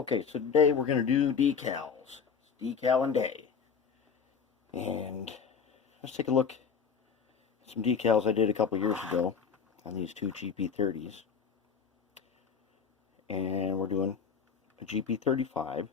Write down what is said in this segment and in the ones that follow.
Okay, so today we're going to do decals. It's decaling day. And let's take a look at some decals I did a couple years ago on these two GP30s. And we're doing a GP35,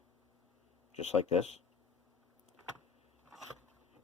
just like this.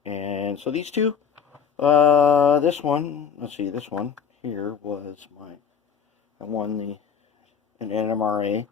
And so these two, this one, let's see, this one here was I won an NMRA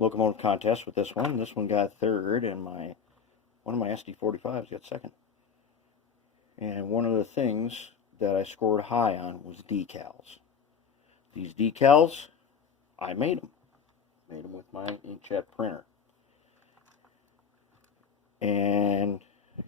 Locomotive contest with this one. This one got third, and one of my SD45s got second. And one of the things that I scored high on was decals. These decals, I made them. Made them with my Inkjet printer. And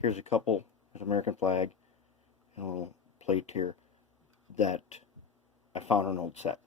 here's a couple. There's American flag and a little plate here that I found in an old set.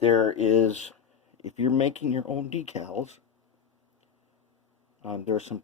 There is, if you're making your own decals, there are some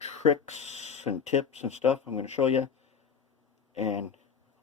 tricks and tips and stuff I'm going to show you, and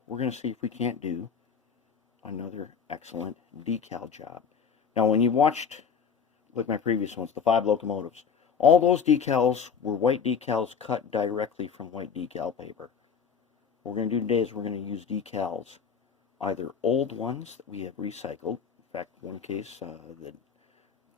we're going to see if we can't do another excellent decal job. Now, when you watched, like my previous ones, the 5 locomotives, all those decals were white decals cut directly from white decal paper. What we're going to do today is we're going to use decals, either old ones that we have recycled. In fact, one case, the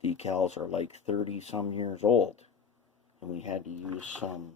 decals are like 30-some years old, and we had to use some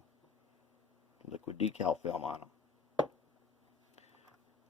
liquid decal film on them.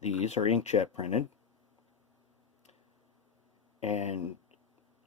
These are inkjet printed and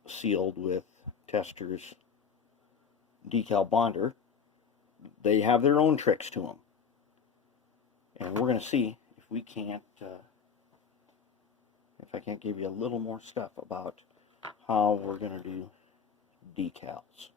sealed with Tester's decal bonder. They have their own tricks to them, and we're going to see if we can't if I can't give you a little more stuff about how we're going to do decals.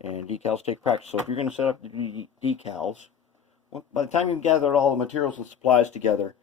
And decals take practice, so if you're going to set up the decals, well, by the time you've gathered all the materials and supplies together,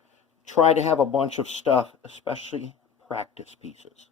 try to have a bunch of stuff, especially practice pieces.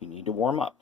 You need to warm up.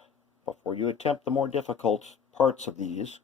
Before you attempt the more difficult parts of these,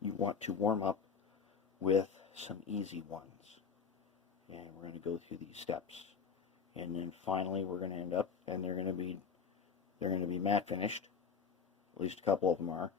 you want to warm up with some easy ones. And we're going to go through these steps. And then finally we're going to end up, and they're going to be matte finished. At least a couple of them are.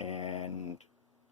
And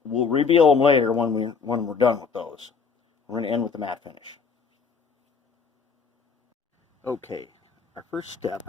we'll reveal them later when we're done with those. We're going to end with the matte finish. Okay, our first step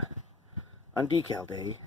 on decal day,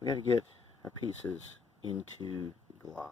we got to get our pieces into gloss.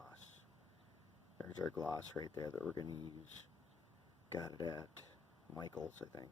There's our gloss right there that we're going to use. Got it at Michael's, I think.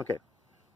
Okay,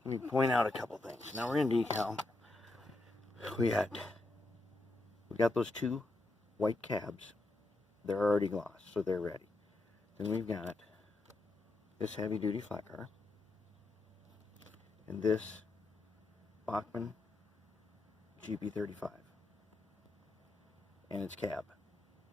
let me point out a couple things. Now we're in decal. We got those 2 white cabs. They're already glossed, so they're ready. Then we've got this heavy-duty flat car, and this Bachmann GP35 and its cab,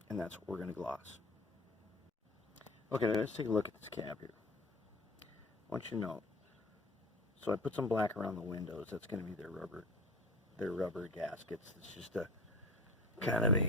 and that's what we're going to gloss. Okay, let's take a look at this cab here. I want you to know, so I put some black around the windows. That's going to be their rubber gaskets. It's just a kind of a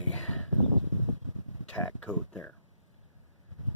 tack coat there.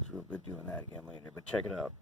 So we'll be doing that again later, but check it out.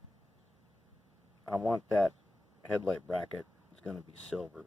I want that headlight bracket. It's going to be silver.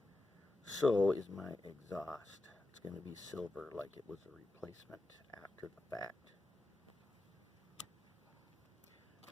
So is my exhaust. It's going to be silver, like it was a replacement after the fact.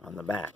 On the back,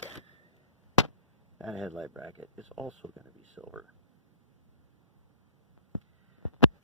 that headlight bracket is also going to be silver.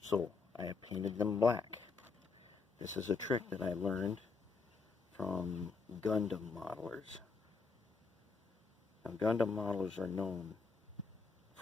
So I have painted them black. This is a trick that I learned from Gundam modelers. Now, Gundam modelers are known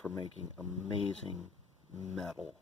for making amazing metal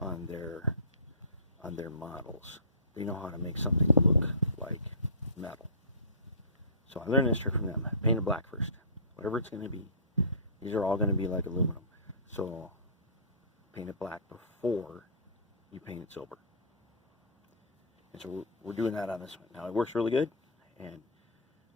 on their models. They know how to make something look like metal. So I learned this trick from them. Paint it black first. Whatever it's going to be. These are all going to be like aluminum. So paint it black before you paint it silver. And so we're doing that on this one. Now it works really good, and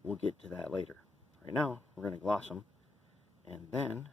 we'll get to that later. Right now, we're going to gloss them, and then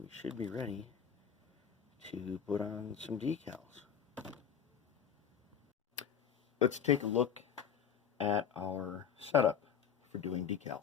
we should be ready to put on some decals. Let's take a look at our setup for doing decals.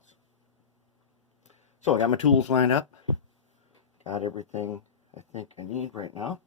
So I got my tools lined up. Got everything I think I need right now.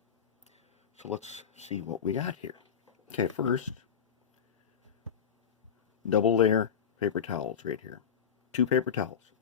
So let's see what we got here. Okay, first, double layer paper towels right here. 2 paper towels.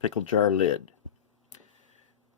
Pickle jar lid.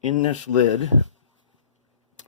In this lid,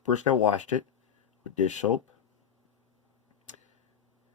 first I washed it with dish soap.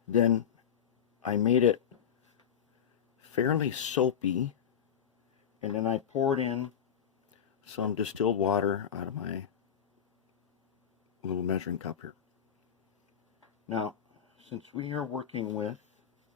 Then I made it fairly soapy, and then I poured in some distilled water out of my little measuring cup here. Now, since we are working with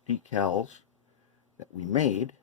decals that we made,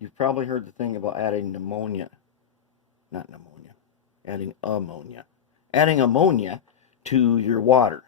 you've probably heard the thing about adding adding ammonia. Adding ammonia to your water.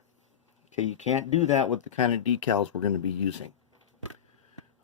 Okay, you can't do that with the kind of decals we're going to be using.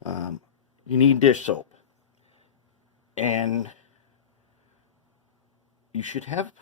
You need dish soap. And you should have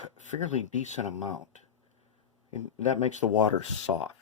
a fairly decent amount. And that makes the water soft,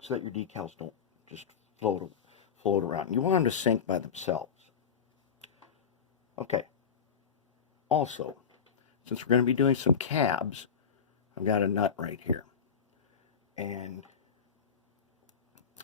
so that your decals don't just float around. You want them to sink by themselves. Okay. Also, since we're going to be doing some cabs, I've got a nut right here. And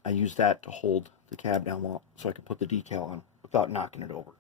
I use that to hold the cab down so I can put the decal on without knocking it over.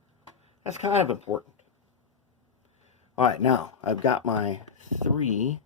That's kind of important. Alright, now I've got my 3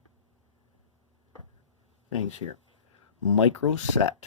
things here. Micro set.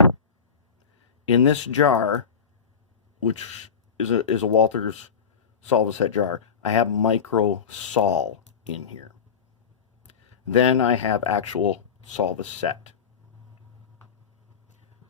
In this jar, which is a Walters Solvaset jar, I have micro sol in here. Then I have actual Solvaset.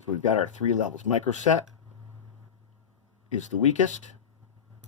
So we've got our 3 levels. Micro set is the weakest.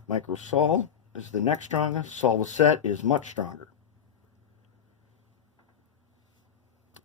Micro sol is the next strongest. Solvaset is much stronger.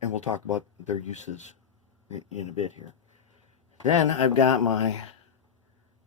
And we'll talk about their uses in a bit here. Then I've got my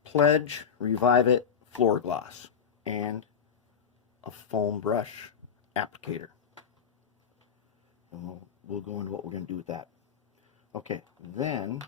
Pledge Revive It floor gloss and a foam brush applicator. And we'll go into what we're going to do with that. Okay, then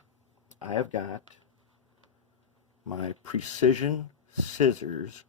I have got my precision scissors.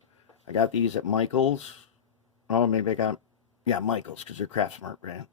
I got these at Michael's. Oh, maybe I got, yeah, Michael's, because they're Craft Smart brand.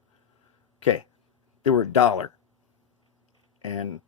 Okay, they were $1. And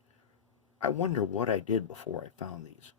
I wonder what I did before I found these,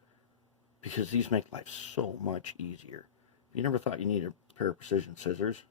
because these make life so much easier. You never thought you needed a pair of precision scissors.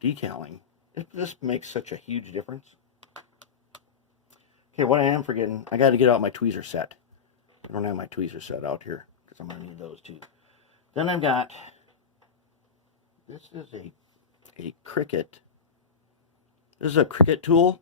Decaling, this makes such a huge difference. Okay, what I am forgetting, I got to get out my tweezer set. I don't have my tweezer set out here, because I'm going to need those too. Then I've got, this is a Cricut. This is a Cricut tool.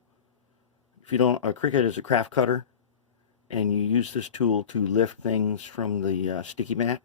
If you don't, a Cricut is a craft cutter, and you use this tool to lift things from the sticky mat.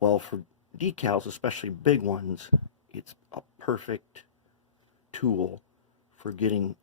Well, for decals, especially big ones, it's a perfect tool for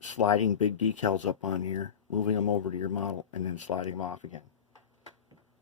sliding big decals up on here, moving them over to your model, and then sliding them off again.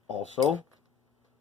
Also,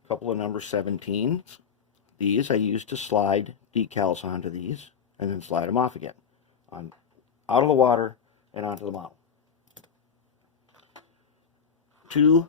a couple of number 17s. These I use to slide decals onto these, and then slide them off again, out of the water and onto the model. 2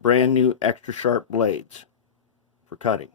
brand new extra sharp blades for cutting.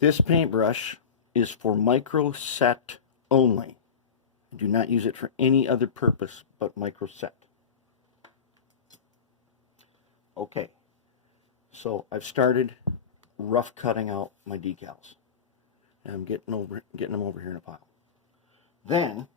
This paintbrush is for micro set only. I do not use it for any other purpose but micro set. Okay, so I've started rough cutting out my decals, and I'm getting them over here in a pile. Then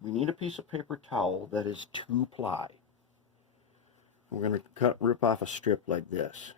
we need a piece of paper towel that is 2-ply. We're going to rip off a strip like this,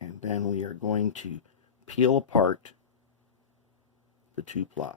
and then we are going to peel apart the 2-ply.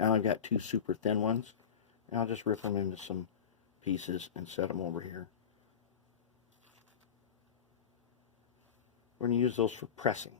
Now I've got 2 super thin ones, and I'll just rip them into some pieces and set them over here. We're going to use those for pressing.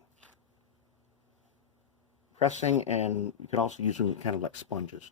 And you can also use them kind of like sponges.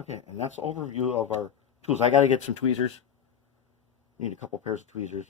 Okay, and that's an overview of our tools. I got to get some tweezers. I need a couple pairs of tweezers.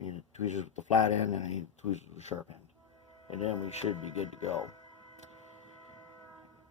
I need tweezers with the flat end, and I need tweezers with the sharp end. And then we should be good to go.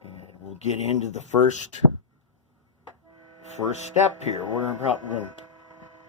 And we'll get into the first first step here. We're going to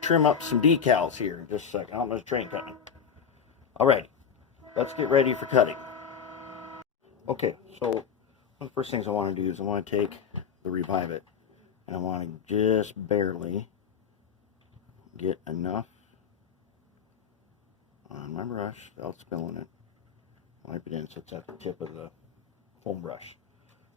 trim up some decals here in just a second. Oh, there's a train coming. Alright, let's get ready for cutting. Okay, so one of the first things I want to do is I want to take the Revive It, and I want to just barely get enough on my brush without spilling it. Wipe it in so it's at the tip of the foam brush.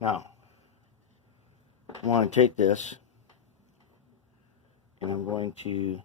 Now, I want to take this and I'm going to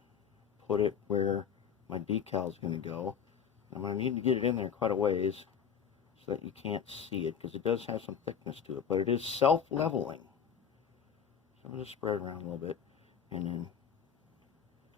put it where my decal is going to go. I'm going to need to get it in there quite a ways so that you can't see it, because it does have some thickness to it, but it is self-leveling. So I'm going to spread it around a little bit, and then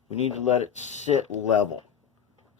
we need to let it sit level.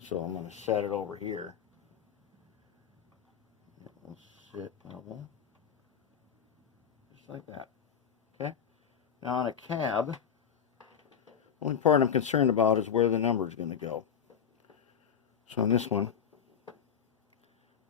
So I'm going to set it over here. It will sit level, just like that. Okay. Now on a cab, the only part I'm concerned about is where the number is going to go. So on this one,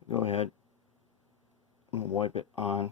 go ahead, I'm going to wipe it on.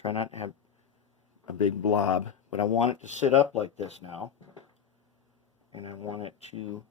Try not to have a big blob, but I want it to sit up like this now. And I want it to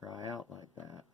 dry out like that.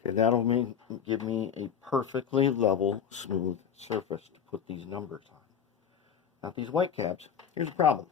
Okay, that'll give me a perfectly level, smooth surface to put these numbers on. Now these white cabs, here's the problem.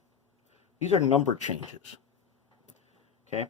These are number changes. Okay?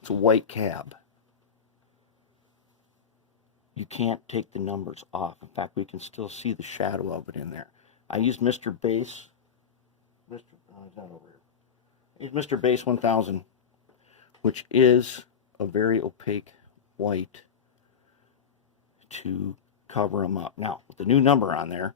It's a white cab. You can't take the numbers off. In fact, we can still see the shadow of it in there. I used Mr. Base. He's not over here. I used Mr. Base 1000, which is a very opaque white, to cover them up. Now, with the new number on there,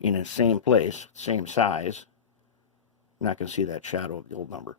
in the same place, same size, you're not going to see that shadow of the old number.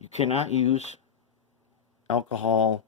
You cannot use alcohol,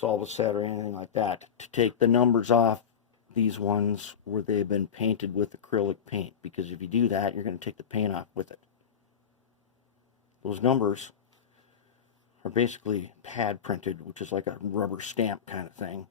Solvaset, or anything like that to take the numbers off these ones where they've been painted with acrylic paint, because if you do that, you're going to take the paint off with it. Those numbers are basically pad printed, which is like a rubber stamp kind of thing.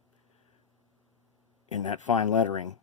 In that fine lettering,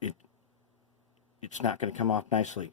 it's not going to come off nicely.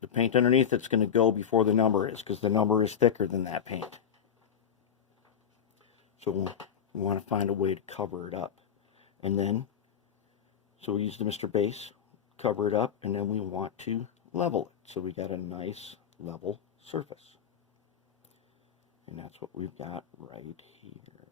The paint underneath it's going to go before the number is, because the number is thicker than that paint. So we want to find a way to cover it up. And then, so we use the Mr. Base, cover it up, and then we want to level it. So we got a nice level surface. And that's what we've got right here.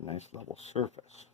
A nice level surface.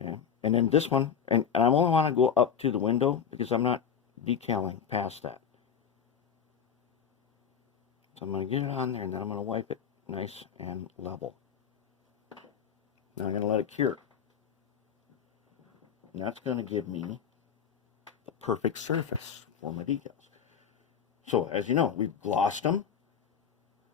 Okay. And then this one, and I only want to go up to the window because I'm not decaling past that. So I'm going to get it on there, and then I'm going to wipe it nice and level. Now I'm going to let it cure. And that's going to give me the perfect surface for my decals. So as you know, we've glossed them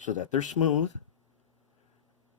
so that they're smooth.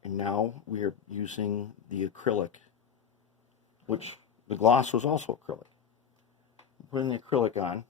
And now we are using the acrylic, which the gloss was also acrylic. Putting the acrylic on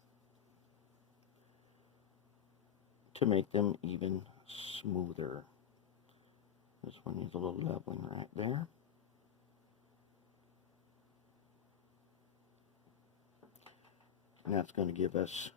to make them even smoother. This one needs a little leveling right there. And that's going to give us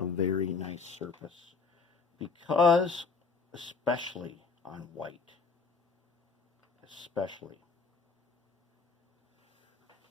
a very nice surface, because especially on white, especially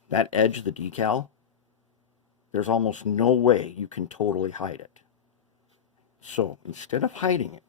that edge of the decal, there's almost no way you can totally hide it. So instead of hiding it,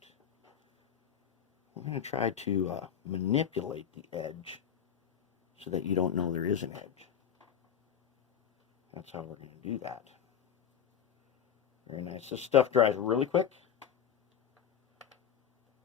we're going to try to manipulate the edge so that you don't know there is an edge. That's how we're going to do that. Very nice. This stuff dries really quick.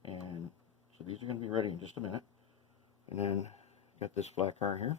And so these are going to be ready in just a minute. And then got this flat car here.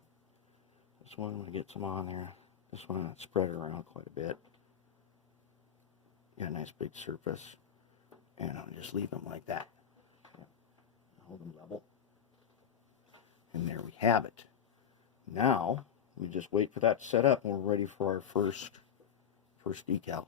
This one, I'm going to get some on there. This one, I'll spread it around quite a bit. Got a nice big surface. And I'll just leave them like that. Hold them level. And there we have it. Now, we just wait for that to set up and we're ready for our first decal.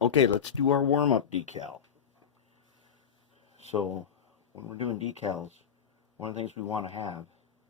Okay, let's do our warm-up decal. So when we're doing decals, one of the things we want to have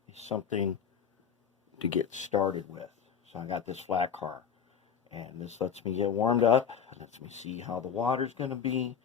is something to get started with. So I got this flat car, and this lets me get warmed up, lets me see how the water's going to be.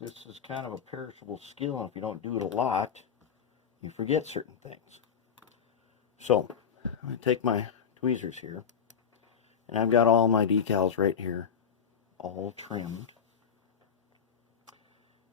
This is kind of a perishable skill, and if you don't do it a lot, you forget certain things. So I'm going to take my tweezers here, and I've got all my decals right here, all trimmed,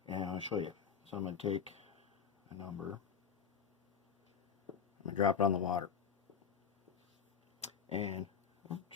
and I'll show you. So I'm going to take a number, I'm going to drop it on the water, and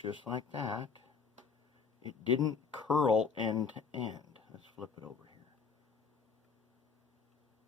just like that, it didn't curl end to end. Let's flip it over here.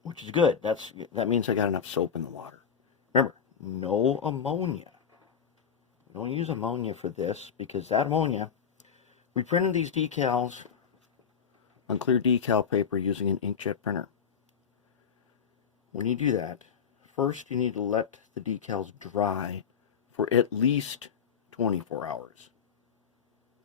Which is good. That means I got enough soap in the water. Remember, no ammonia. We don't use ammonia for this because that ammonia, we printed these decals on clear decal paper using an inkjet printer. When you do that, first you need to let the decals dry for at least 24 hours.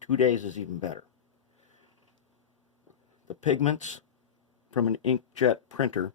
2 days is even better. The pigments from an inkjet printer,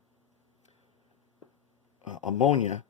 ammonia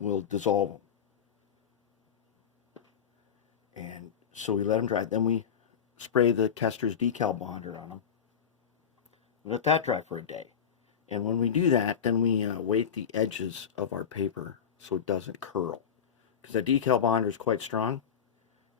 will dissolve them. And so we let them dry. Then we spray the tester's decal bonder on them. Let that dry for a day. And when we do that, then we weight the edges of our paper so it doesn't curl. Because the decal bonder is quite strong,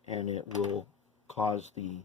and it will cause the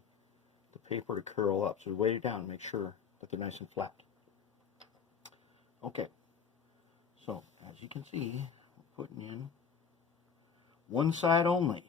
paper to curl up. So we weight it down and make sure that they're nice and flat. Okay. So, as you can see, we're putting in one side only.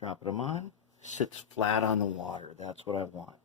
Dropping them on, sits flat on the water. That's what I want.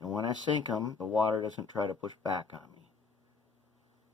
And when I sink them, the water doesn't try to push back on me.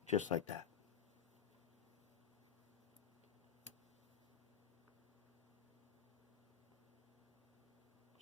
Just like that.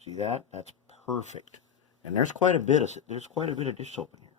See that? That's perfect. And there's quite a bit of dish soap in here.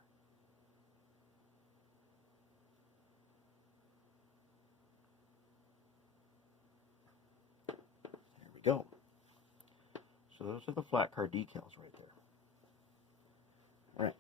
There we go. So those are the flat car decals right there. All right.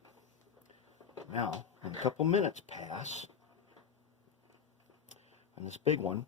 Now, when a couple minutes pass, on this big one,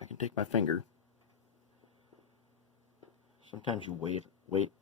I can take my finger. Sometimes you wait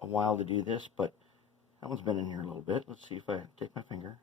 a while to do this, but that one's been in here a little bit. Let's see if I take my finger.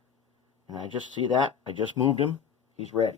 And I just see that. I just moved him. He's ready.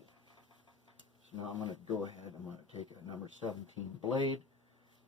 So now I'm going to go ahead. I'm going to take a number 17 blade.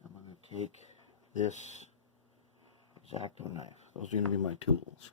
I'm going to take this X-Acto knife. Those are going to be my tools.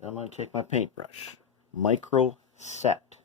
Then I'm going to take my paintbrush. Micro set.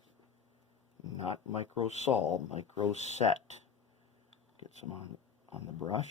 Not micro sol, micro set. Get some on the brush.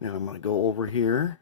Now I'm going to go over here.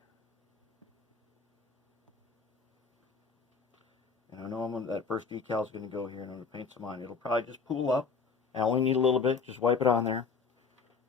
And I know that first decal is going to go here, and I'm going to paint some on. It'll probably just pool up. I only need a little bit. Just wipe it on there.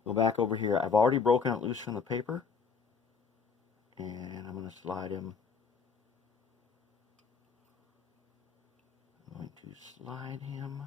Go back over here. I've already broken it loose from the paper. And I'm going to slide him. I'm going to slide him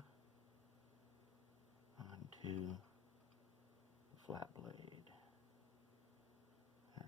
onto the flat blade.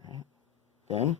Alright. Then I'm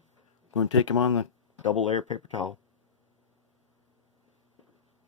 going to take him on the double layer paper towel.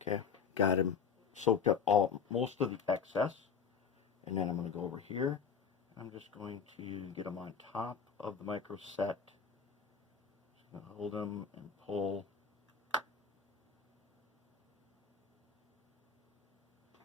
Okay, got him soaked up most of the excess. And then I'm going to go over here. I'm just going to get him on top of the micro set. Just going to hold him and pull.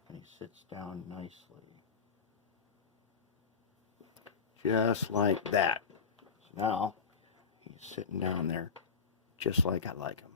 And he sits down nicely. Just like that. So now he's sitting down there just like I like him.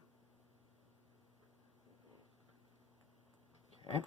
Okay.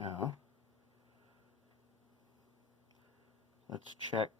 Now, let's check.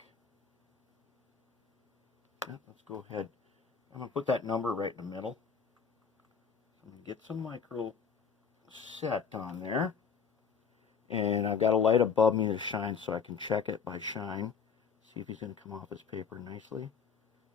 Let's go ahead. I'm going to put that number right in the middle. I'm going to get some micro set on there. And I've got a light above me to shine so I can check it by shine. See if he's going to come off his paper nicely.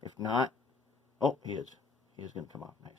If not, oh, he is. He is going to come off nice.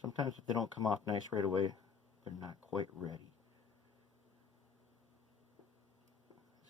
Sometimes if they don't come off nice right away, they're not quite ready.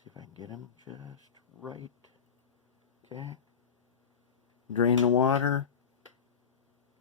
See if I can get him just right. Okay. Drain the water.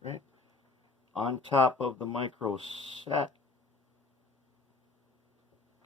Right. On top of the micro set.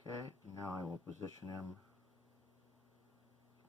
Okay. Now I will position him.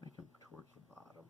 Make him towards the bottom.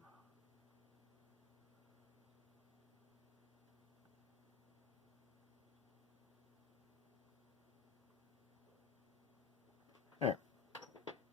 There.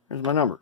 Here's my number.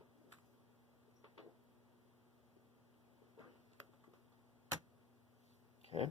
Okay.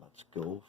Let's go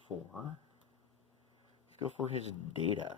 for his data.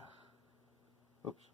Oops.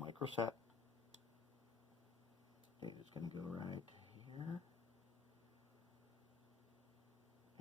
Microset. Data's going to go right here.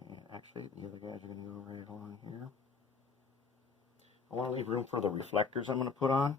And actually, the other guys are going to go right along here. I want to leave room for the reflectors I'm going to put on.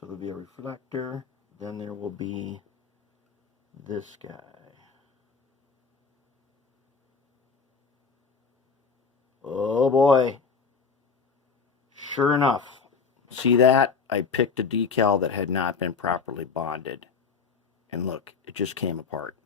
So there'll be a reflector. Then there will be this guy. Oh boy. Sure enough. See that? I picked a decal that had not been properly bonded. And look, it just came apart.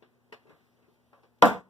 Okay,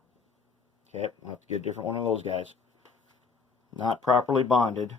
I'll have to get a different one of those guys. Not properly bonded.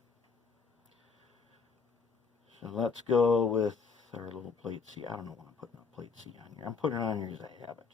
So let's go with our little plate C. I don't know why I'm putting a plate C on here. I'm putting it on here as I have it.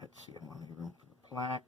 Let's see, I want to leave room for the plaque.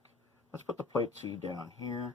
Let's put the plate C down here.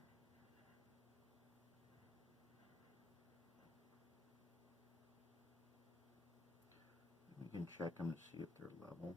You can check them to see if they're level.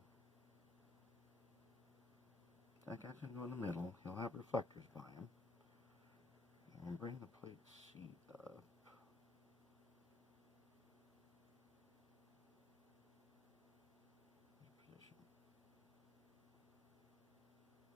That guy's going to go in the middle. He'll have reflectors by him. And we'll bring the plate C up.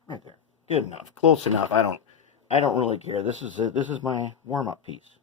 Right there. Good enough. Close enough. I don't really care. This is my warm-up piece.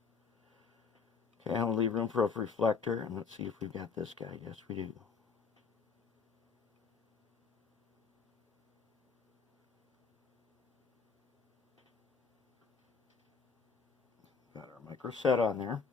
Okay, I'll leave room for a reflector, and let's see if we've got this guy. Yes, we do. Got our micro set on there. I'm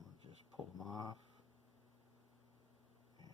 going to just pull him off. And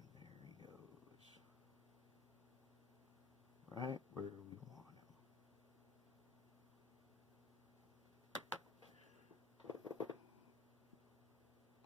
there he goes. Right where we want him.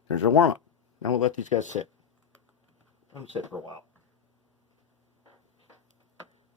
There's our warm-up. Now we'll let these guys sit. Let them sit for a while.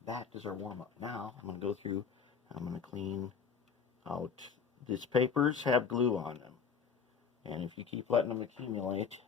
That is our warm-up. Now I'm going to go through, I'm going to clean out. These papers have glue on them. And if you keep letting them accumulate,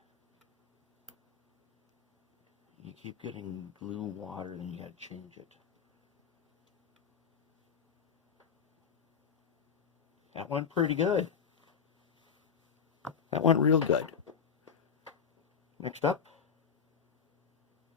you keep getting glue water, then you got to change it. That went pretty good. That went real good. Next up,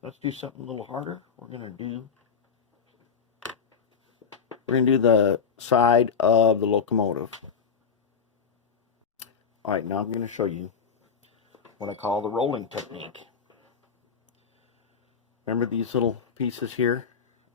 let's do something a little harder. We're going to do the side of the locomotive. All right, now I'm going to show you what I call the rolling technique. Remember these little pieces here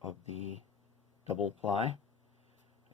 of the double ply? I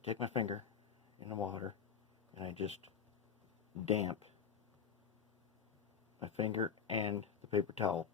take my finger in the water and I just damp my finger and the paper towel.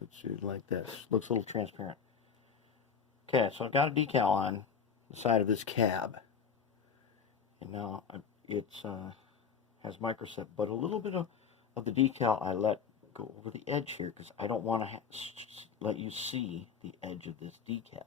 It's like this. Looks a little transparent. Okay, so I've got a decal on the side of this cab. And now it has microset, but a little bit of the decal I let go over the edge here because I don't want to let you see the edge of this decal.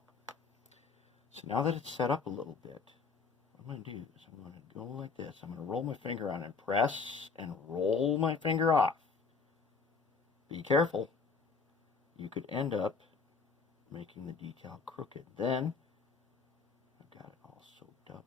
So now that it's set up a little bit, what I'm going to do is I'm going to go like this. I'm going to roll my finger on and press and roll my finger off. Be careful. You could end up making the decal crooked. Then I've got it all soaked up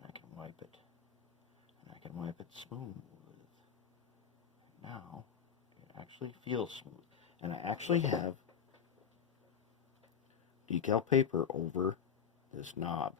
and I can wipe it. And I can wipe it smooth. Now it actually feels smooth. And I actually have decal paper over this knob.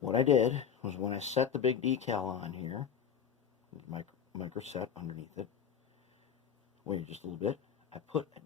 What I did was when I set the big decal on here, micro set underneath it, wait just a little bit, I put a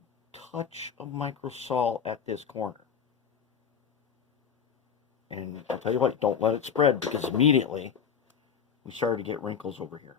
touch of microsol at this corner. And I'll tell you what, don't let it spread, because immediately we started to get wrinkles over here.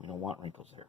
We don't want wrinkles there.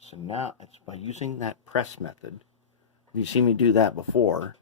So now, it's by using that press method. You see me do that before.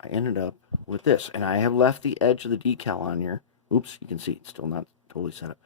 I ended up with this, and I have left the edge of the decal on here. Oops, you can see it's still not totally set up.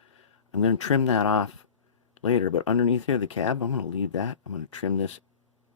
I'm going to trim that off later, but underneath here, the cab, I'm going to leave that. I'm going to trim this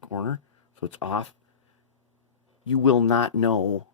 corner so it's off. You will not know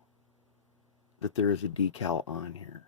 that there is a decal on here.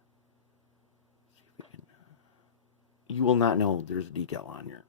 See if we can, you will not know there's a decal on here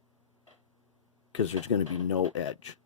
because there's going to be no edge.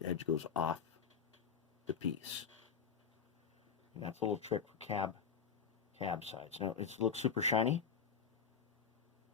The edge goes off the piece. And that's a little trick for cab sides. Now, it looks super shiny,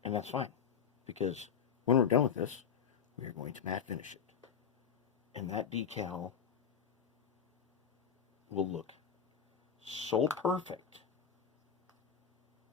and that's fine, because when we're done with this, we are going to matte finish it. And that decal will look so perfect.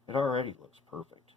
It already looks perfect.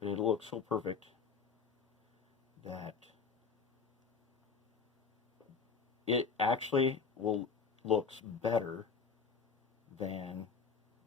But it'll look so perfect that it actually looks better than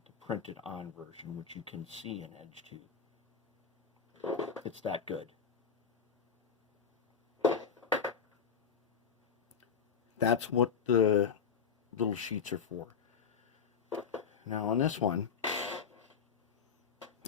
the printed on version, which you can see an edge to. It's that good. That's what the little sheets are for. Now on this one,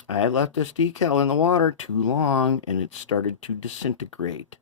I left this decal in the water too long and it started to disintegrate.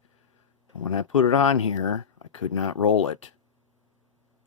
And when I put it on here, I could not roll it,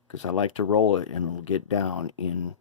because I like to roll it and it'll get down in,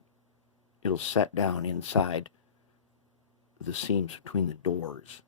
it'll set down inside the seams between the doors.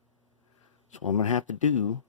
So what I'm going to have to do,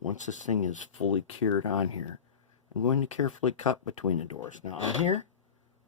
once this thing is fully cured on here, I'm going to carefully cut between the doors. Now on here,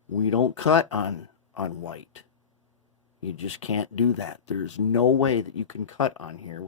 we don't cut on white. You just can't do that. There's no way that you can cut on here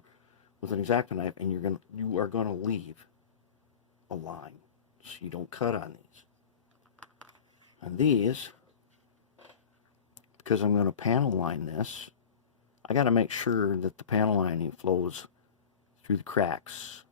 with an X-Acto knife and you are going to leave a line. So you don't cut on these. On these, because I'm going to panel line this, I got to make sure that the panel lining flows through the cracks.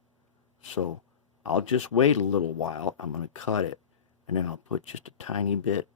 So I'll just wait a little while. I'm going to cut it, and then I'll put just a tiny bit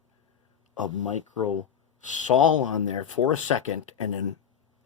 of micro sol on there for a second, and then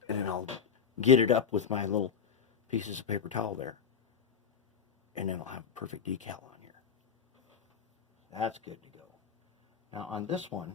I'll get it up with my little pieces of paper towel there, and then I'll have a perfect decal on here. That's good to go. Now on this one,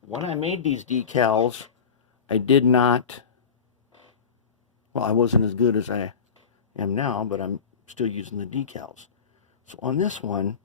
when I made these decals, I did not, well, I wasn't as good as I am now, but I'm still using the decals. So on this one,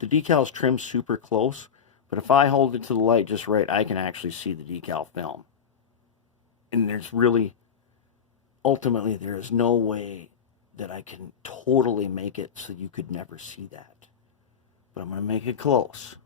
the decals trim super close, but if I hold it to the light just right, I can actually see the decal film. And there's really, ultimately, there is no way that I can totally make it so you could never see that. But I'm going to make it close.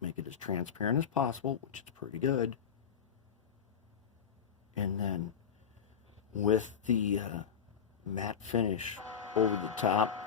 Make it as transparent as possible, which is pretty good. And then with the matte finish over the top,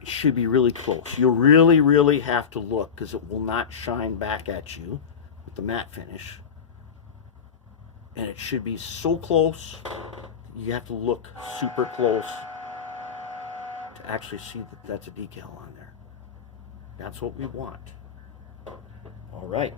it should be really close. You'll really, really have to look, because it will not shine back at you with the matte finish. And it should be so close, you have to look super close to actually see that that's a decal on there. That's what we want. All right,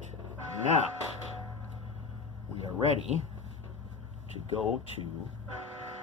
now we are ready to go to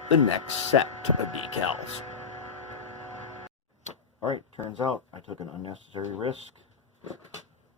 the next set of decals. All right, turns out I took an unnecessary risk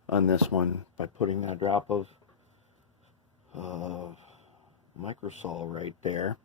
on this one by putting a drop of microsol right there,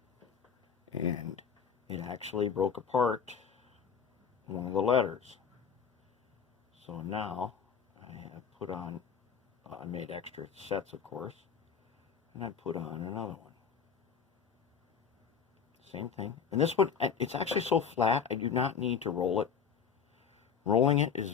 and it actually broke apart one of the letters. So now I have put on, I made extra sets, of course, and I put on another one. Same thing. And this one, it's actually so flat, I do not need to roll it. Rolling it is,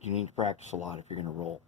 you need to practice a lot if you're going to roll.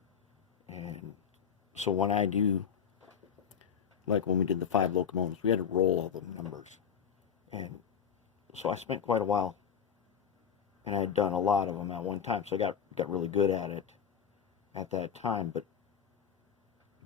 And so when I do, like when we did the 5 locomotives, we had to roll all the numbers. And so I spent quite a while, and I had done a lot of them at one time, so I got really good at it at that time, but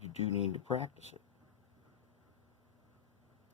you do need to practice it.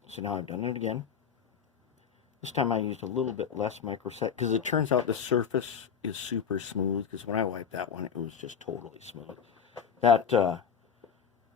So now I've done it again. This time I used a little bit less microset because it turns out the surface is super smooth, because when I wiped that one, it was just totally smooth. That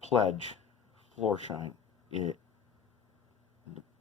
Pledge Floor Shine, the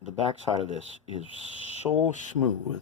back side of this is so smooth,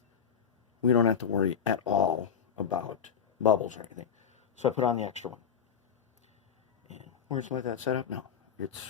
we don't have to worry at all about bubbles or anything. So I put on the extra one. And where's that set up? No, it's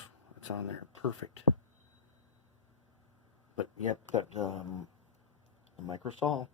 on there, perfect. But yep, that the microsol,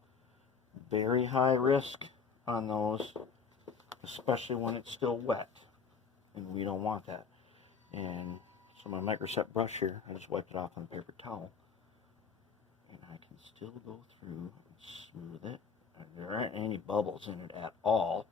very high risk on those, especially when it's still wet, and we don't want that. And so my microset brush here, I just wiped it off on a paper towel, and I can still go through and smooth it. And there aren't any bubbles in it at all,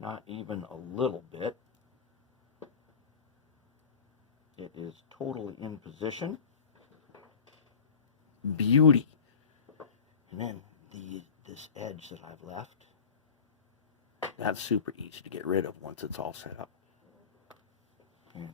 not even a little bit. It is totally in position. Beauty. And then this edge that I've left, that's super easy to get rid of once it's all set up. And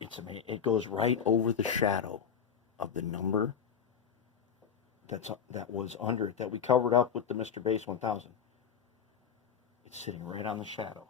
it's amazing. It goes right over the shadow of the number that was under it, that we covered up with the Mr. Base 1000. It's sitting right on the shadow,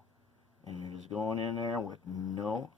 and you're just going in there with no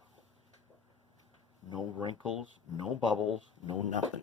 wrinkles, no bubbles, no nothing.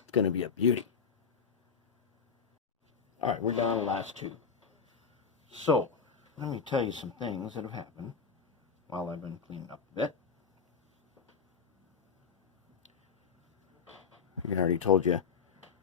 It's going to be a beauty. All right, we're down to the last two. So, let me tell you some things that have happened while I've been cleaning up a bit. I already told you,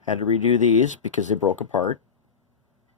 had to redo these because they broke apart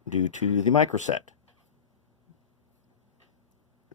due to the microset.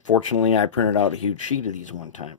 Fortunately, I printed out a huge sheet of these one time.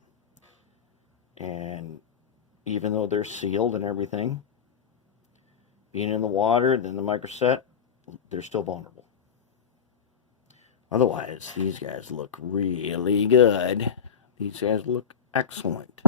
And even though they're sealed and everything, being in the water, then the microset, they're still vulnerable. Otherwise, these guys look really good. These guys look excellent.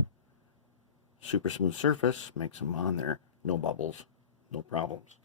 Super smooth surface makes them on there. No bubbles, no problems.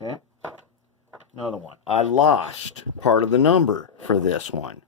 Okay, another one. I lost part of the number for this one.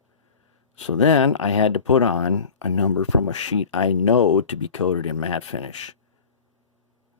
So then I had to put on a number from a sheet I know to be coated in matte finish.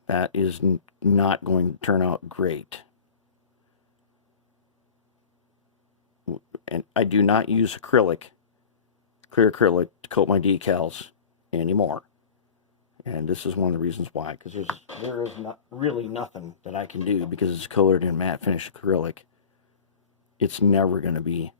That is not going to turn out great. And I do not use acrylic, clear acrylic, to coat my decals anymore. And this is one of the reasons why, because there is not really nothing that I can do because it's coated in matte finish acrylic. It's never going to be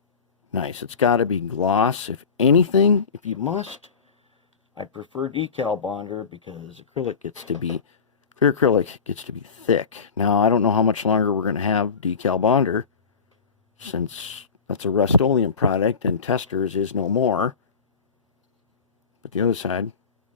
nice. It's got to be gloss. If anything, if you must, I prefer decal bonder because acrylic gets to be, clear acrylic gets to be thick. Now, I don't know how much longer we're going to have decal bonder, since that's a Rust-Oleum product and Testors is no more. But the other side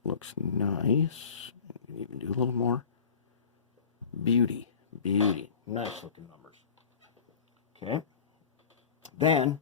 looks nice. Even do a little more. Beauty, beauty. Nice looking numbers. Okay. Then,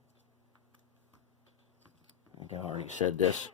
I think I already said this,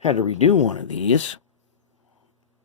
had to redo one of these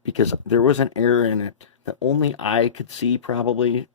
because there was an error in it that only I could see probably,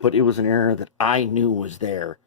but it was an error that I knew was there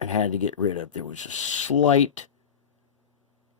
and had to get rid of. There was a slight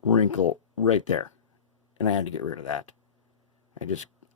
wrinkle right there, and I had to get rid of that.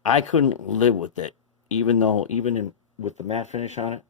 I couldn't live with it, even with the matte finish on it.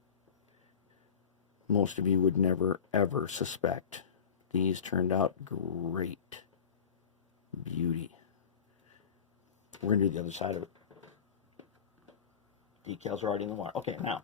Most of you would never ever suspect. These turned out great. Beauty. We're gonna do the other side of it. Decals are already in the water. Okay, now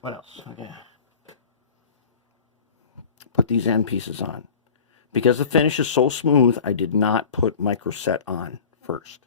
what else? Okay. Put these end pieces on. Because the finish is so smooth, I did not put microset on first.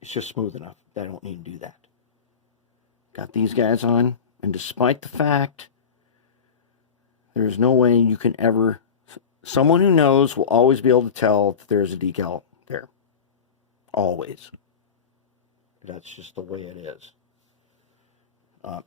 It's just smooth enough that I don't need to do that. Got these guys on, and despite the fact there's no way you can ever, someone who knows will always be able to tell that there's a decal there. Always. That's just the way it is.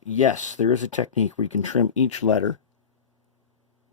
Yes, there is a technique where you can trim each letter.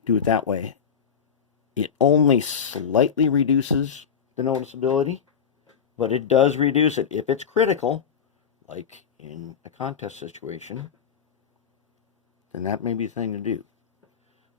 Do it that way. It only slightly reduces the noticeability, but it does reduce it. If it's critical, like in a contest situation, then that may be the thing to do.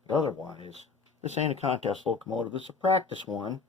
But otherwise, this ain't a contest locomotive. This is a practice one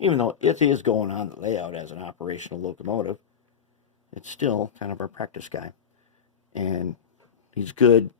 Even though it is going on the layout as an operational locomotive, it's still kind of our practice guy. And he's good,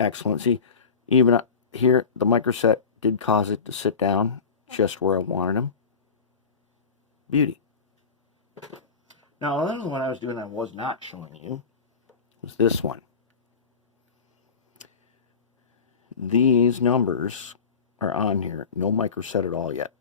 excellent. See, even here, the microset did cause it to sit down just where I wanted him. Beauty. Now, another one I was doing I was not showing you was this one. These numbers are on here. No microset at all yet.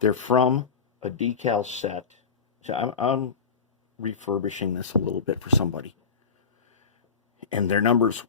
They're from a decal set. So I'm refurbishing this a little bit for somebody. And their numbers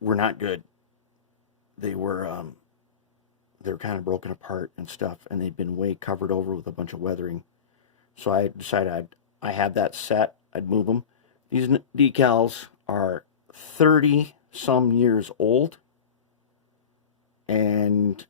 were not good. They were kind of broken apart and stuff, and they'd been way covered over with a bunch of weathering. So I decided I had that set, I'd move them. These decals are 30 some years old and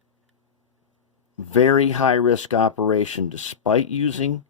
very high risk operation despite using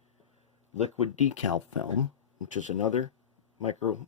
liquid decal film, which is another micro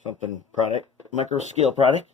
scale product.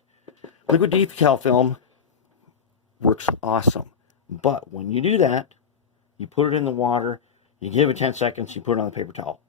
Liquid decal film works awesome, but when you do that, you put it in the water, you give it 10 seconds, you put it on the paper towel,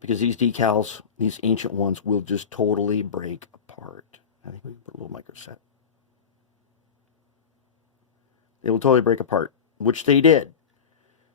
because these decals, these ancient ones, will just totally break apart. I think we can put a little microset. They will totally break apart, which they did.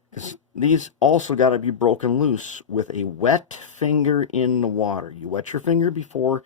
Because these also got to be broken loose with a wet finger in the water. You wet your finger before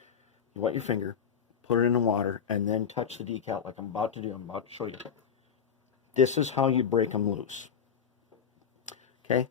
you wet your finger, put it in the water, and then touch the decal like I'm about to do. I'm about to show you. This is how you break them loose. Okay?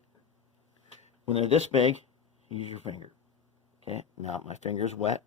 When they're this big, use your finger. Okay? Now my finger's wet.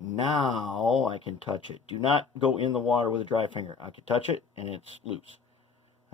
Now I can touch it. Do not go in the water with a dry finger. I can touch it and it's loose.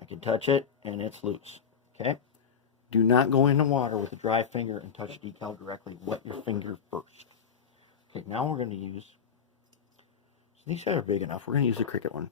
I can touch it and it's loose. Okay? Do not go in the water with a dry finger and touch decal directly. Wet your finger first. Okay, now we're going to use, so these are big enough. We're going to use the Cricut one.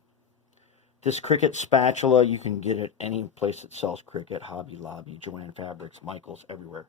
This Cricut spatula, you can get it any place that sells Cricut, Hobby Lobby, Joann Fabrics, Michaels, everywhere.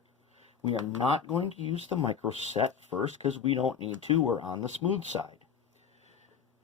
We are not going to use the micro set first because we don't need to. We're on the smooth side.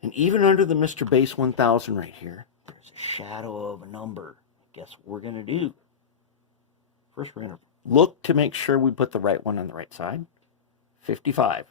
And even under the Mr. Base 1000 right here, there's a shadow of a number. Guess what we're going to do? First, we're going to look to make sure we put the right one on the right side. 55.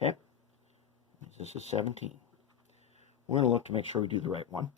Okay? This is 17. We're going to look to make sure we do the right one.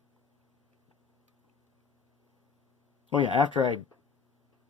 Oh yeah, after I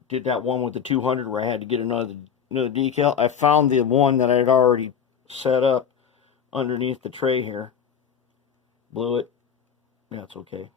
did that one with the 200 where I had to get another decal, I found the one that I had already set up underneath the tray here. Blew it. That's okay.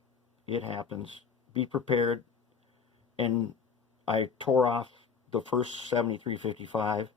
It happens. Be prepared. And I tore off the first 7355,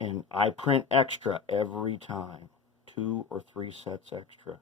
and I print extra every time. 2 or 3 sets extra.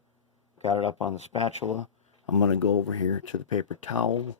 Got it up on the spatula. I'm going to go over here to the paper towel.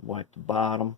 Wipe the bottom.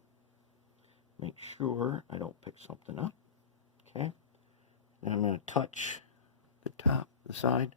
Make sure I don't pick something up. Okay. Then I'm going to touch the top, the side.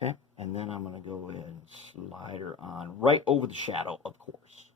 Okay. And then I'm going to go ahead and slide her on right over the shadow, of course.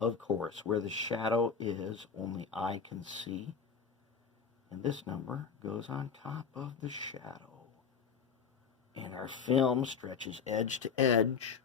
Of course. Where the shadow is, only I can see. And this number goes on top of the shadow. And our film stretches edge to edge.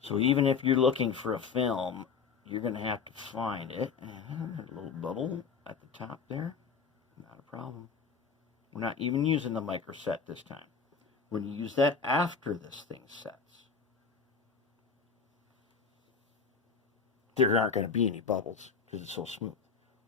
So even if you're looking for a film, you're going to have to find it. And a little bubble at the top there. Not a problem. We're not even using the micro set this time. We're going to use that after this thing sets. There aren't going to be any bubbles because it's so smooth.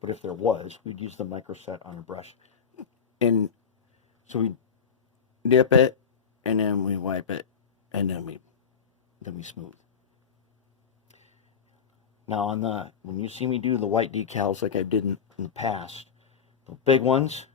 But if there was, we'd use the micro set on a brush. And so we dip it, and then we wipe it, and then we smooth. Now when you see me do the white decals like I did in the past, the big ones,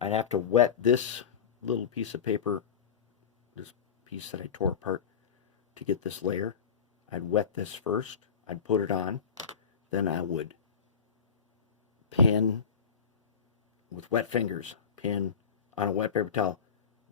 I'd have to wet this little piece of paper, this piece that I tore apart to get this layer. I'd wet this first, I'd put it on, then I would pin with wet fingers, pin on a wet paper towel,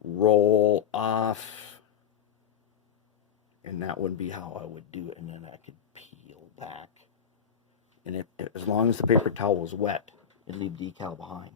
roll off, and that would be how I would do it, and then I could peel back. And as long as the paper towel was wet, it'd leave decal behind.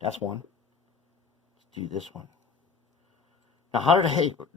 That's one. Let's do this one. Now, how did I, for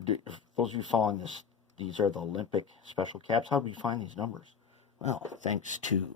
those of you following this, these are the Olympic special caps. How did we find these numbers? Well, thanks to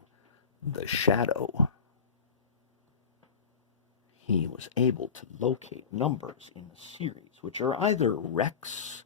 the Shadow. He was able to locate numbers in the series, which are either Rex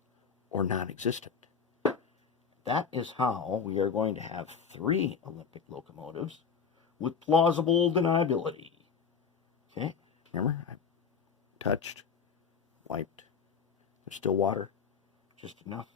or non-existent. That is how we are going to have 3 Olympic locomotives with plausible deniability. Okay, remember, I touched, wiped. There's still water, just enough.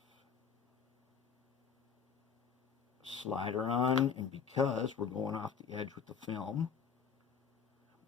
Slider on, and because we're going off the edge with the film,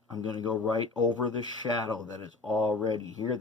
I'm going to go right over the shadow that is already here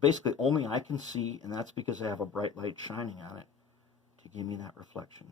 basically only I can see, and that's because I have a bright light shining on it to give me that reflection.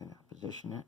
And I'll position it.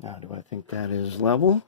Now, do I think that is level?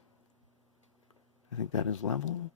I think that is level.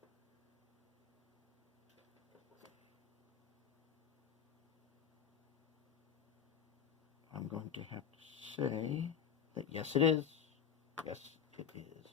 I'm going to have to say that yes, it is. Yes, it is.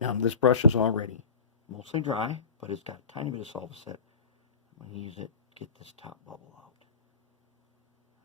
Now, this brush is already mostly dry, but it's got a tiny bit of solvicet. I'm going to use it to get this top bubble out.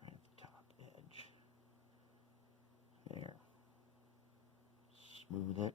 Right at the top edge. There. Smooth it.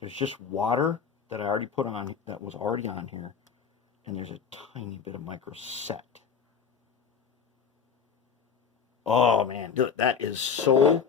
There's just water that I already put on, that was already on here, and there's a tiny bit of micro set. Oh man, that is so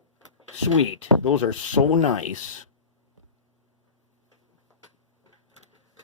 sweet. Those are so nice.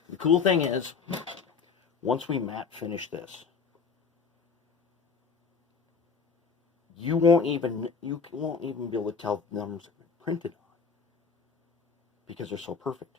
The cool thing is, once we matte finish this, you won't even be able to tell the numbers that are printed on because they're so perfect.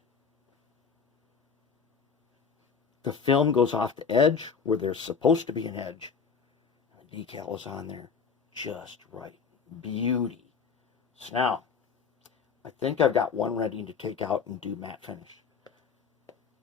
The film goes off the edge where there's supposed to be an edge. The decal is on there just right. Beauty. So now, I think I've got one ready to take out and do matte finish.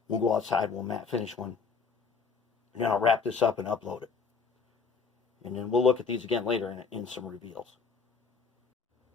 We'll go outside, we'll matte finish one. And then I'll wrap this up and upload it. And then we'll look at these again later in some reveals.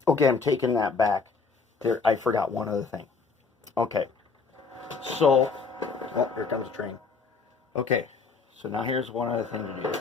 Okay, I'm taking that back. There, I forgot one other thing. Okay, so, oh, here comes the train. Okay, so now here's one other thing to do.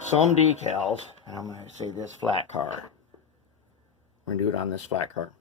Some decals, and I'm going to say this flat car. We're going to do it on this flat car.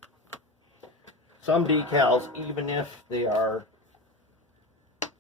Some decals, even if they are,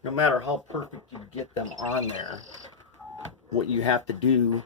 no matter how perfect you get them on there, what you have to do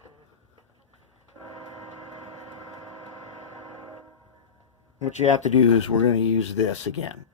is we're going to use this again.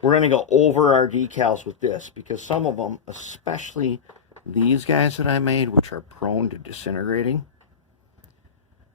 We're going to go over our decals with this because some of them, especially these guys that I made, which are prone to disintegrating,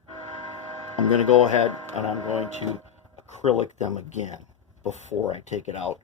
I'm going to go ahead and I'm going to acrylic them again before I take it out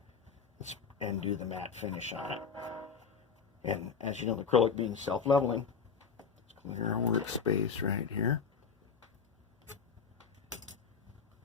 and do the matte finish on it. And as you know, the acrylic being self-leveling, let's clear our workspace right here.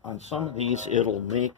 On some of these, it'll make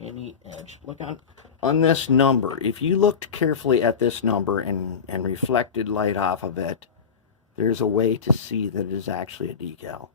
any edge. Look on this number. If you looked carefully at this number and reflected light off of it, there's a way to see that it is actually a decal.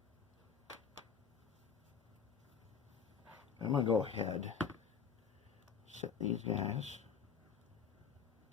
I'm going to go ahead, set these guys.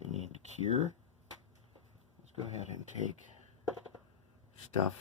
They need to cure. Let's go ahead and take stuff.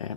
Okay.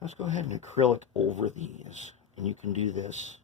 Let's go ahead and acrylic over these. And you can do this.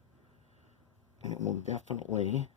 And it will definitely,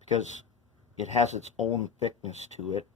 because it has its own thickness to it,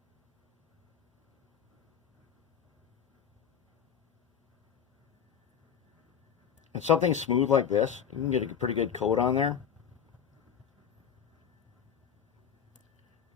and something smooth like this, you can get a pretty good coat on there.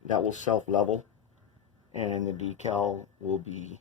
That will self-level, and the decal will be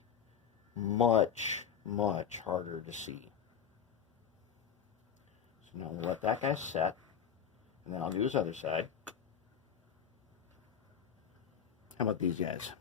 much, much harder to see. So now we'll let that guy set, and then I'll do his other side. How about these guys?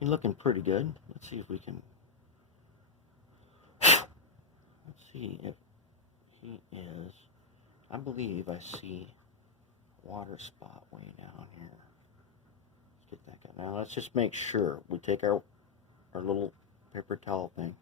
He's looking pretty good. Let's see if we can... Let's see if he is... I believe I see water spot way down here. Let's get that guy. Now let's just make sure we take our little paper towel thing.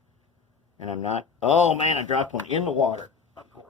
And I'm not, oh man, I dropped one in the water, of course.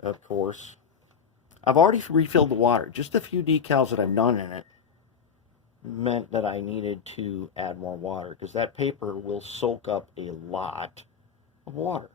Of course. I've already refilled the water. Just a few decals that I've done in it meant that I needed to add more water, because that paper will soak up a lot of water.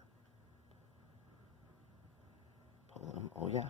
Pull them. Oh yeah.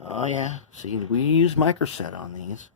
Oh yeah. See, we use microset on these,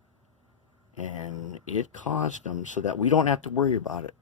and it caused them so that we don't have to worry about it.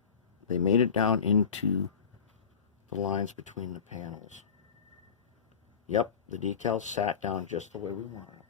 They made it down into the lines between the panels. Yep, the decals sat down just the way we wanted them.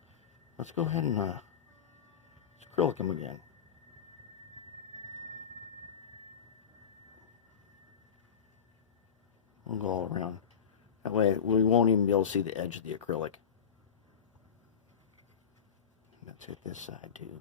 Let's go ahead and let's acrylic them again. We'll go all around. That way we won't even be able to see the edge of the acrylic. Let's hit this side too.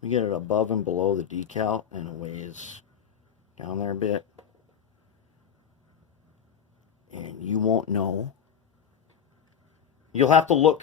We get it above and below the decal and a ways down there a bit. And you won't know. You'll have to look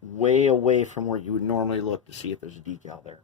way away from where you would normally look to see if there's a decal there.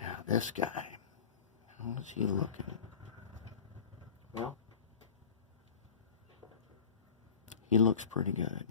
Now this guy, how's he looking? Well, he looks pretty good.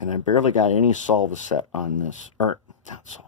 And I barely got any Solvaset on this, or not Solvaset,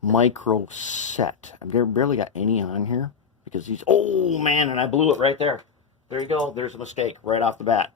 micro set. I barely got any on here because he's, oh man, and I blew it right there. There you go, there's a mistake right off the bat.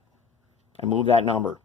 I moved that number.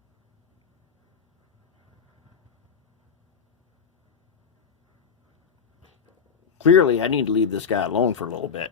Clearly, I need to leave this guy alone for a little bit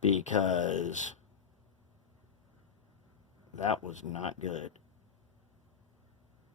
because that was not good.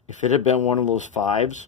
If it had been one of those 5s,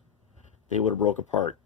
they would have broke apart.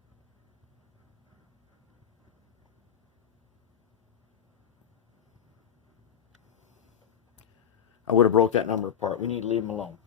I would have broke that number apart. We need to leave him alone.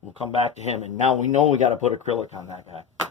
We'll come back to him, and now we know we got to put acrylic on that guy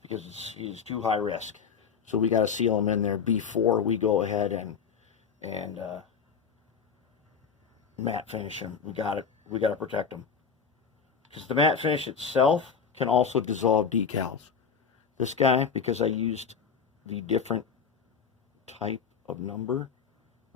because he's too high risk. So we got to seal him in there before we go ahead and matte finish him. We got to protect him. Because the matte finish itself can also dissolve decals. This guy, because I used the different type of number,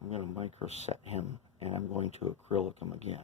I'm going to microset him and I'm going to acrylic him again.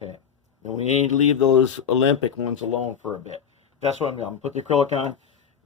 Okay, then we need to leave those Olympic ones alone for a bit. That's what I'm going to put the acrylic on.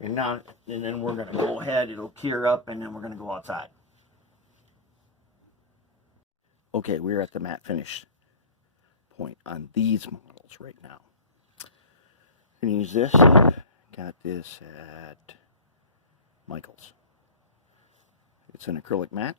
And then we're going to go ahead, it'll cure up, and then we're going to go outside. Okay, we're at the matte finish point on these models right now. I'm going to use this. Got this at Michael's. It's an acrylic matte.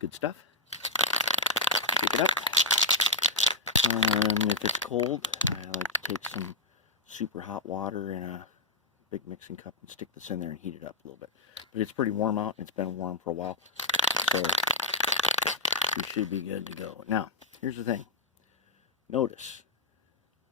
Good stuff. Pick it up. If it's cold, I like to take some super hot water in a big mixing cup and stick this in there and heat it up a little bit. But it's pretty warm out. It's been warm for a while, so we should be good to go. Now, here's the thing. Notice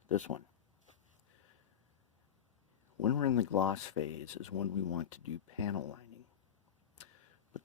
this one. When we're in the gloss phase is when we want to do panel lining. But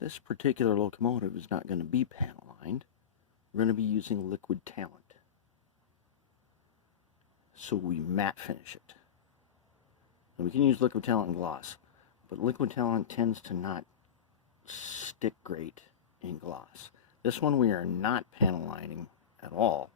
this particular locomotive is not going to be panel lined. We're going to be using liquid talent. So we matte finish it. And we can use liquid talent and gloss, but liquid talent tends to not stick great in gloss. This one we are not panel lining at all,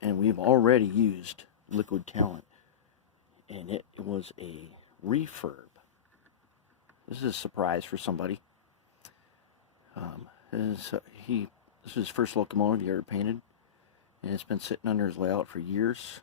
and we've already used liquid talent, and it was a refurb. This is a surprise for somebody. This is his first locomotive he ever painted, and it's been sitting under his layout for years.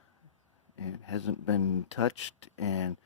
And hasn't been touched, and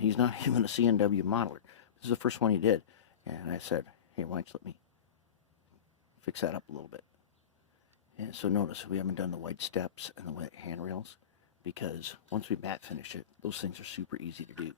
he's not even a CNW modeler. This is the first one he did, and I said, hey, why don't you let me fix that up a little bit. And so notice we haven't done the white steps and the white handrails, because once we matte finish it, those things are super easy to do.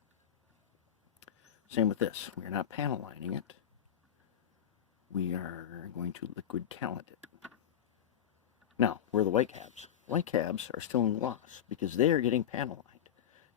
Same with this. We're not panel lining it. We are going to liquid talent it. Now, where are the white cabs? White cabs are still in gloss because they are getting panel lined.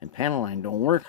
And panel line don't work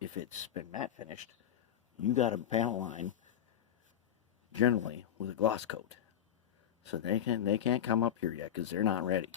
if it's been matte finished. You got to panel line generally with a gloss coat. So they can't come up here yet because they're not ready.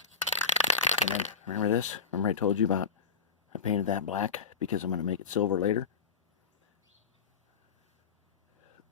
And then, remember this? Remember I told you about I painted that black because I'm going to make it silver later?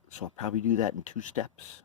So I'll probably do that in 2 steps.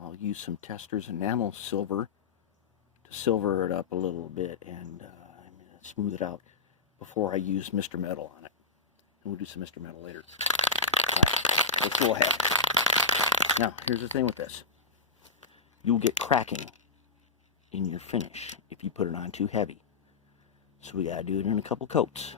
I'll use some Testors enamel silver to silver it up a little bit and smooth it out before I use Mr. Metal on it. And we'll do some Mr. Metal later. Alright, let's go ahead. Now, here's the thing with this. You'll get cracking in your finish if you put it on too heavy. So we gotta do it in a couple coats.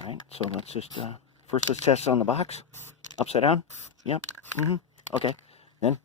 Alright, so let's just, first let's test it on the box. Upside down? Yep. Okay. Then,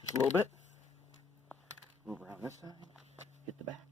just a little bit. Move around this side. Hit the back.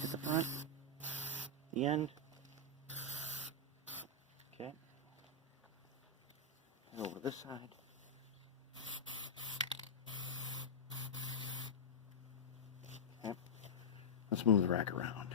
Hit the front. The end. Okay. And over this side. Okay. Let's move the rack around.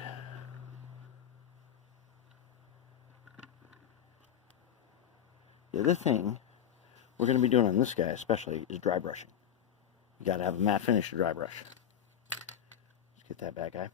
The other thing we're going to be doing on this guy especially is dry brushing. You got to have a matte finish to dry brush. Let's get that bad guy.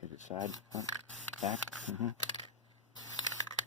Hit it side, front, back.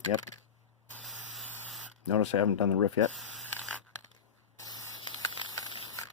Yep. Notice I haven't done the roof yet.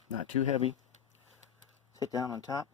Not too heavy. Sit down on top.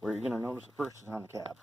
Where you're going to notice it first is on the cab.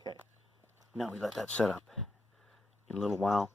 Okay. Now we let that set up in a little while.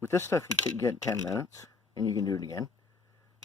With this stuff, you get 10 minutes, and you can do it again.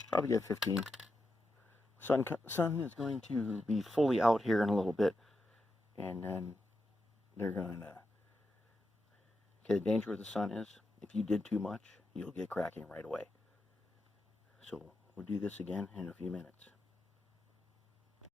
Probably get 15. Sun is going to be fully out here in a little bit, and then they're going to... Okay, the danger with the sun is, if you did too much, you'll get cracking right away. So we'll do this again in a few minutes.